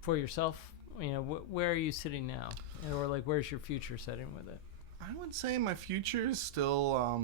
for yourself? Where are you sitting now? Or like, where's your future setting with it? I would say my future is still,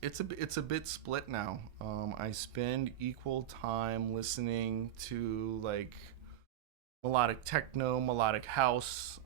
it's a bit split now. I spend equal time listening to like melodic techno, melodic house.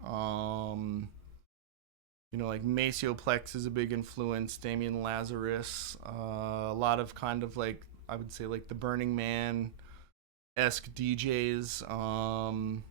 Like Maceo Plex is a big influence. Damian Lazarus, a lot of kind of like, I would say like the Burning Man-esque DJs.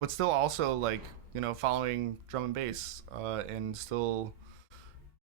But still also like, following drum and bass, and still,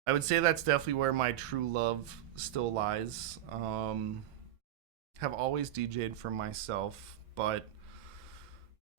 I would say that's definitely where my true love still lies. Have always DJ'd for myself, but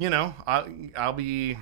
I'll be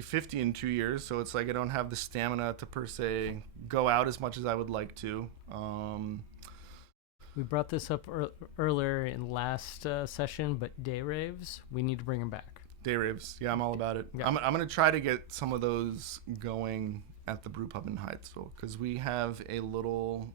50 in 2 years, so it's like I don't have the stamina to per se go out as much as I would like to. We brought this up earlier in last session, but day raves, we need to bring them back. Day raves, yeah, I'm all about it. Yeah. I'm gonna try to get some of those going at the brew pub in Hyattsville, because we have a little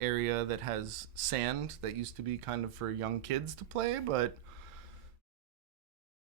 area that has sand that used to be kind of for young kids to play, but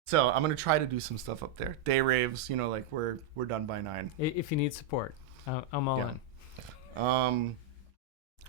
so I'm gonna try to do some stuff up there. Day raves, like we're done by 9. If you need support, I'm all in.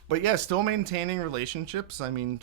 But yeah, still maintaining relationships. I mean,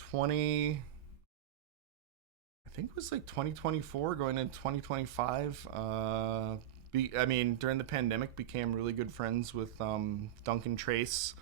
I think it was like 2024 going into 2025. During the pandemic, became really good friends with Duncan Trace.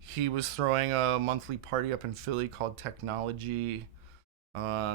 He was throwing a monthly party up in Philly called Technology.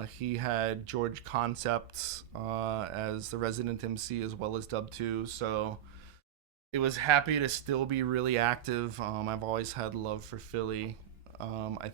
He had George Concepts as the resident MC as well as Dub 2. So it was happy to still be really active. I've always had love for Philly. I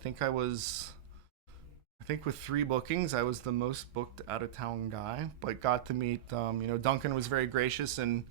think with 3 bookings, I was the most booked out-of-town guy, but got to meet, Duncan was very gracious, and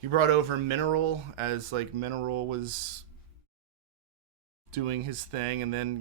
he brought over Mineral, as like Mineral was doing his thing, and then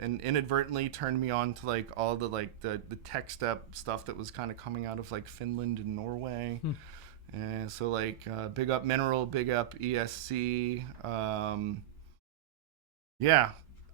and inadvertently turned me on to like all the like the techstep stuff that was kind of coming out of like Finland and Norway. And so like big up Mineral, big up ESC. Yeah,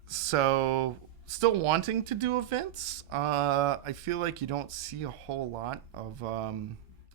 so still wanting to do events. I feel like you don't see a whole lot of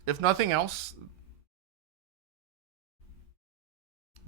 if nothing else,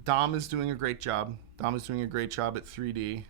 Dom is doing a great job. Dom is doing a great job at 3D,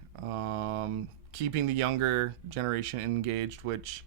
keeping the younger generation engaged, which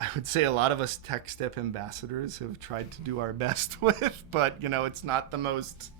I would say a lot of us tech step ambassadors have tried to do our best with, but it's not the most,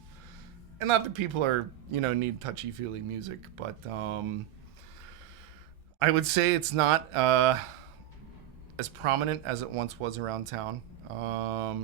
and not that people are need touchy feely music, but I would say it's not as prominent as it once was around town.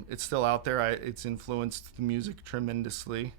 It's still out there. It's influenced the music tremendously.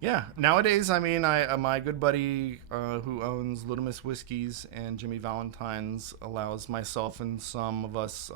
Yeah, nowadays, I mean, my good buddy who owns Little Miss Whiskeys and Jimmy Valentine's allows myself and some of us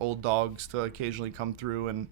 old dogs to occasionally come through and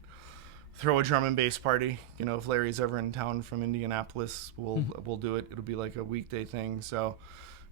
throw a drum and bass party. If Larry's ever in town from Indianapolis, we'll do it. It'll be like a weekday thing. So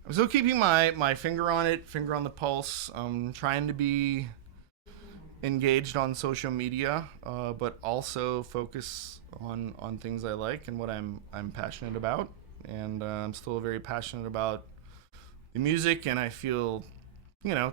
I'm still keeping my finger on it, finger on the pulse. Trying to be engaged on social media, but also focus on things I like and what I'm passionate about. And I'm still very passionate about the music, and I feel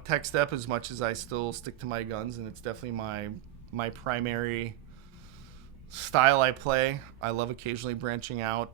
tech step, as much as I still stick to my guns, and it's definitely my primary style I play. I love occasionally branching out.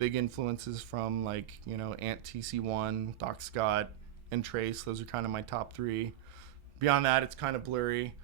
Big influences from like Ant TC1, Doc Scott, and Trace. Those are kind of my top three. Beyond that, it's kind of blurry,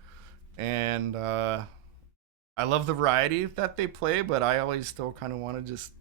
and I love the variety that they play, but I always still kind of want to just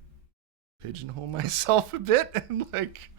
pigeonhole myself a bit, and like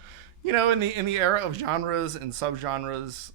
in the era of genres and subgenres,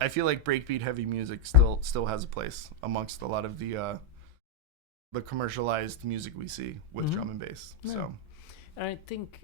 I feel like breakbeat heavy music still has a place amongst a lot of the commercialized music we see with drum and bass. Yeah. So, and I think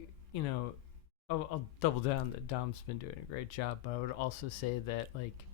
I'll double down that Dom's been doing a great job, but I would also say that like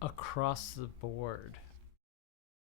across the board,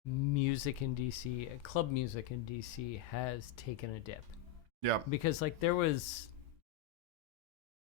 music in DC and club music in DC has taken a dip. Yeah. Because like there was,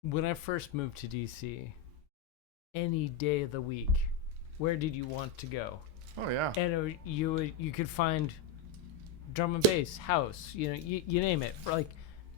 when I first moved to DC, any day of the week, where did you want to go? Oh yeah. And you could find drum and bass, house, you name it, for like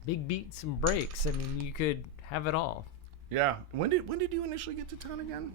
big beats and breaks. I mean, you could have it all. Yeah. When did you initially get to town again?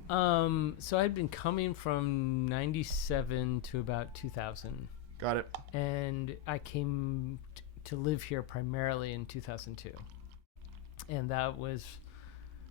So I'd been coming from 97 to about 2000. Got it. And I came to live here primarily in 2002. And that was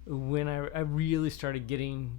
when I really started getting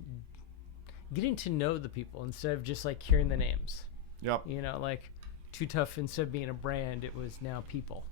to know the people instead of just like hearing the names. Yep. Like Too Tough, instead of being a brand, it was now people,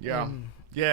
Yeah.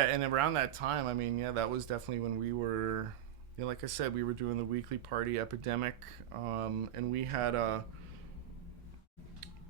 And around that time, I mean, that was definitely when we were, like I said, we were doing the weekly party epidemic, and we had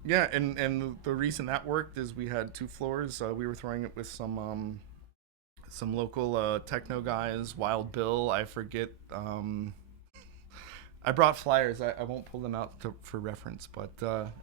and the reason that worked is we had 2 floors. We were throwing it with some local techno guys, Wild Bill, I forget. I brought flyers. I won't pull them out for reference, but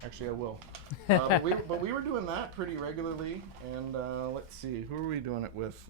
actually I will. But we were doing that pretty regularly, and let's see, who were we doing it with?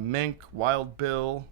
Mink, Wild Bill.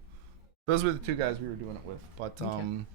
Those were the 2 guys we were doing it with. But okay.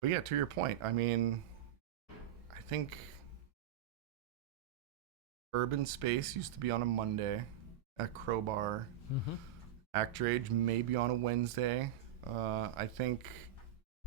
But yeah, to your point, I mean, I think Urban Space used to be on a Monday at Crowbar. Mm-hmm. Actrage maybe on a Wednesday. I think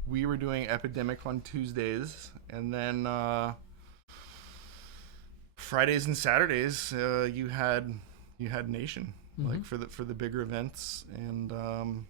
we were doing Epidemic on Tuesdays, and then Fridays and Saturdays you had Nation, like for the bigger events, and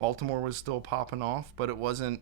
Baltimore was still popping off, but it wasn't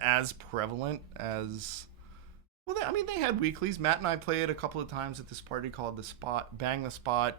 as prevalent as. Well, they had weeklies. Matt and I played a couple of times at this party called The Spot, Bang the Spot.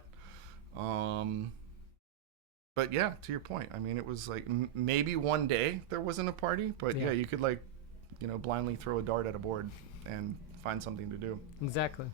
But yeah, to your point, I mean, it was like maybe one day there wasn't a party, but yeah, you could like, blindly throw a dart at a board and find something to do. Exactly.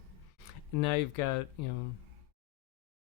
And now you've got,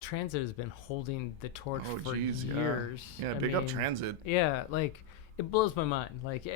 Transit has been holding the torch for years. Yeah, big up Transit. Yeah, like it blows my mind. Like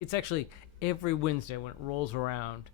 it's actually every Wednesday when it rolls around,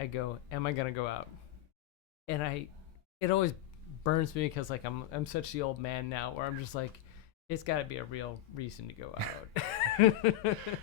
I go, am I going to go out? and it always burns me because like I'm such the old man now where I'm just like, it's got to be a real reason to go out.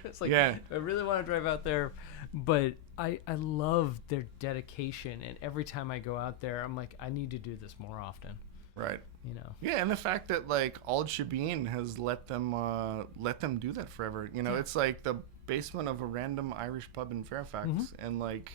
It's like, Yeah. I really want to drive out there, but I love their dedication, and every time I go out there, I'm like, I need to do this more often. Right. You know. Yeah, and the fact that like Old Shebeen has let them do that forever. You know, it's like the basement of a random Irish pub in Fairfax, and like.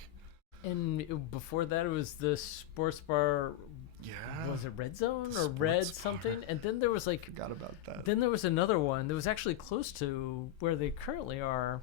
And before that, it was the sports bar. Yeah. Was it Red Zone or Red something? Bar. And then there was like. Forgot about that. Then there was another one that was actually close to where they currently are.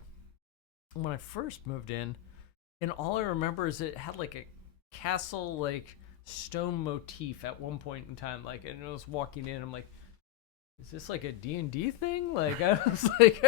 When I first moved in, and all I remember is it had like a castle like stone motif at one point in time. Like, and I was walking in, I'm like, is this like a D&D thing? Like, I was like.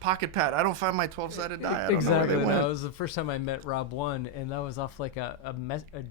Pocket pad. I don't find my 12-sided die. I don't exactly. know where they went. That was the first time I met Rob One, and that was off like a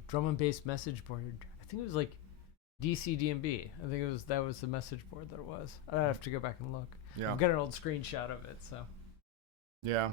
drum and bass message board. I think it was like DC DnB. I think that was the message board that it was. I'd have to go back and look. Yeah. I've got an old screenshot of it. So. Yeah,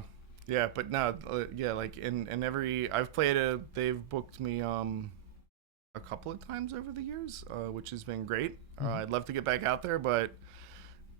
but no, like in every I've played they've booked me a couple of times over the years, which has been great. I'd love to get back out there, but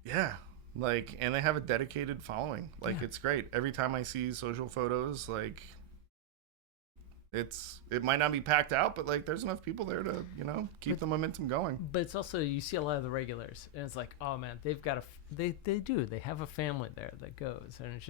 yeah. Like, and they have a dedicated following. Like, it's great. Every time I see social photos, like, it might not be packed out, but like, there's enough people there to, keep the momentum going. But it's also, you see a lot of the regulars, and it's like, oh man, they've got they have a family there that goes, and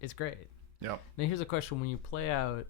it's great. Yep. Now here's a question: when you play out,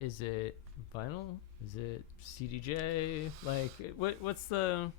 is it vinyl? Is it CDJ? Like, what's the?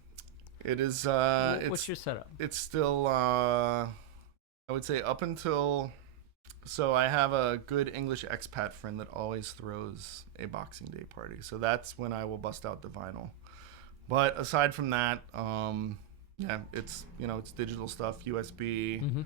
It is. What's your setup? It's still. I would say up until. So I have a good English expat friend that always throws a Boxing Day party. So that's when I will bust out the vinyl. But aside from that, it's it's digital stuff, USB. Mm-hmm.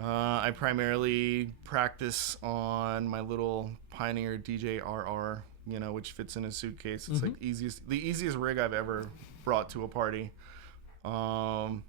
I primarily practice on my little Pioneer DJ RR, which fits in a suitcase. It's like the easiest rig I've ever brought to a party. So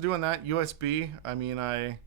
doing that USB. I mean, I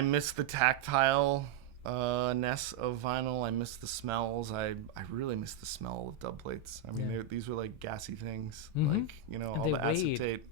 miss the tactile ness of vinyl. I miss the smells. I really miss the smell of dub plates. I mean, these were like gassy things, like all the acetate.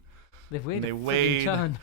They've weighed a freaking ton.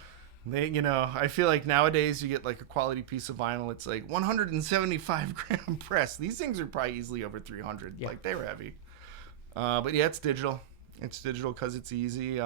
I feel like nowadays you get like a quality piece of vinyl. It's like 175 gram press. These things are probably easily over 300. Yeah. Like, they were heavy. But yeah, it's digital. It's digital because it's easy.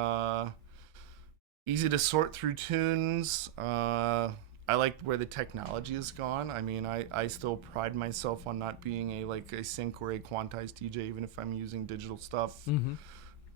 Easy to sort through tunes. I like where the technology has gone. I mean, I still pride myself on not being a sync or a quantized DJ, even if I'm using digital stuff. Mm-hmm.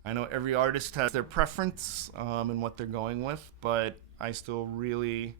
I know every artist has their preference and what they're going with, but I still really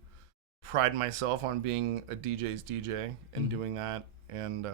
pride myself on being a DJ's DJ and doing that, and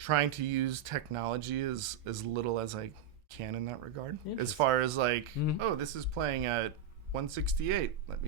trying to use technology as little as I can in that regard. As far as this is playing at 168. Let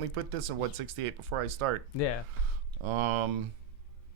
me put this at 168 before I start. Yeah. And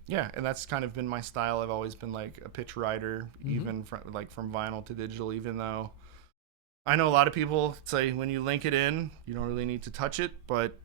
that's kind of been my style. I've always been like a pitch rider, even from vinyl to digital, even though I know a lot of people say when you link it in, you don't really need to touch it, but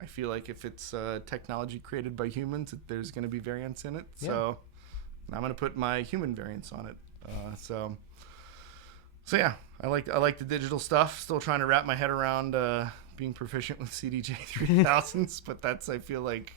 I feel like if it's technology created by humans, there's going to be variance in it. Yeah. So I'm going to put my human variance on it. So yeah, I like the digital stuff. Still trying to wrap my head around being proficient with CDJ 3000s, but I feel like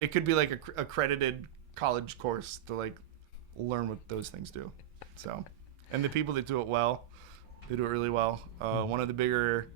it could be like a accredited college course to like learn what those things do. So, and the people that do it well, they do it really well. One of the bigger,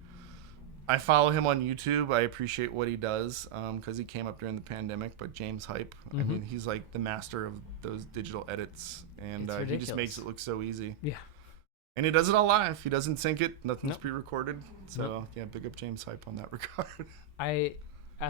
I follow him on YouTube. I appreciate what he does because he came up during the pandemic. But James Hype, I mean, he's like the master of those digital edits, and he just makes it look so easy. Yeah. And he does it all live. He doesn't sync it. Nothing's pre-recorded. So yeah, big up James Hype on that regard. I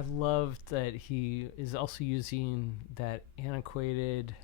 love that he is also using that antiquated.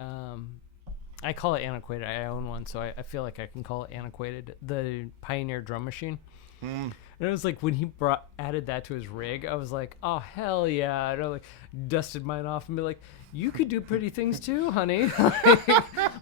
I call it antiquated. I own one, so I feel like I can call it antiquated. The Pioneer drum machine. And it was like when he added that to his rig, I was like, oh hell yeah! And I like dusted mine off and be like, you could do pretty things too, honey.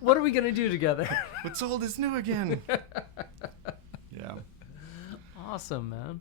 What are we gonna do together? What's old is new again. Yeah. Awesome, man.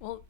Well,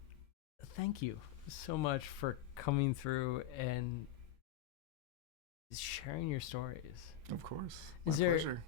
thank you so much for coming through and is sharing your stories. Of course. Is My there pleasure.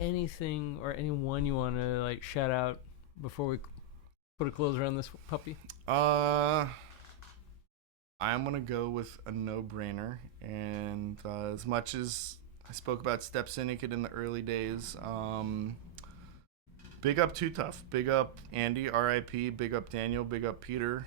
anything or anyone you want to like shout out before we put a closer on this puppy? I'm gonna go with a no-brainer, and as much as I spoke about Step Syndicate in the early days, big up Too Tough, big up Andy, R.I.P., big up Daniel, big up Peter.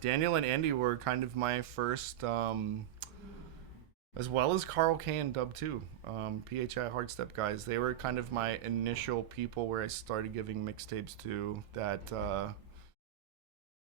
Daniel and Andy were kind of my first, as well as Carl K and Dub 2, PHI Hardstep guys. They were kind of my initial people where I started giving mixtapes to that.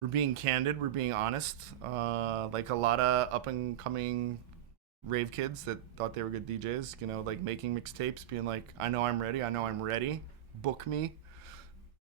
We're being candid, we're being honest. Like a lot of up and coming rave kids that thought they were good DJs, you know, like making mixtapes, being like, I know I'm ready, book me.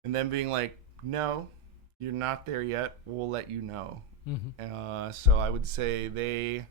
And then being like, no, you're not there yet, we'll let you know. So I would say they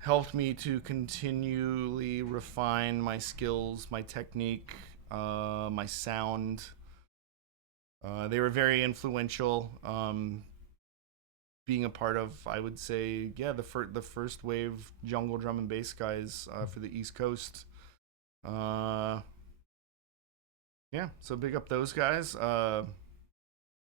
helped me to continually refine my skills, my technique, my sound. They were very influential, being a part of, I would say, yeah, the first wave jungle drum and bass guys for the East Coast. Yeah, so big up those guys.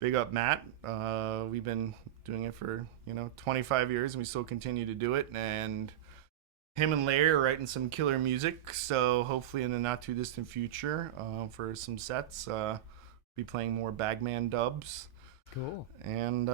Big up Matt. We've been doing it for 25 years, and we still continue to do it. And him and Larry are writing some killer music, so hopefully in the not too distant future, for some sets, be playing more Bagman dubs. Cool. And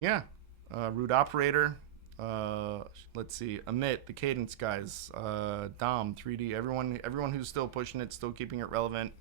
yeah, Root Operator. Let's see, Amit, the Cadence guys, Dom, 3D, everyone who's still pushing it, still keeping it relevant,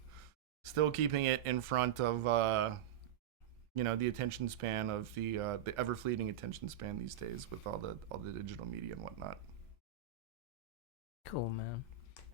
still keeping it in front of the attention span of the ever fleeting attention span these days with all the digital media and whatnot. Cool, man.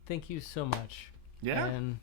Thank you so much. Yeah, and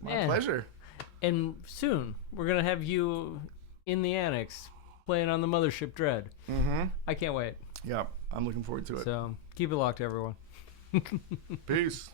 my pleasure. And soon we're gonna have you in the annex playing on the Mothership Dread. I can't wait. Yeah, I'm looking forward to it. So keep it locked, everyone. Peace.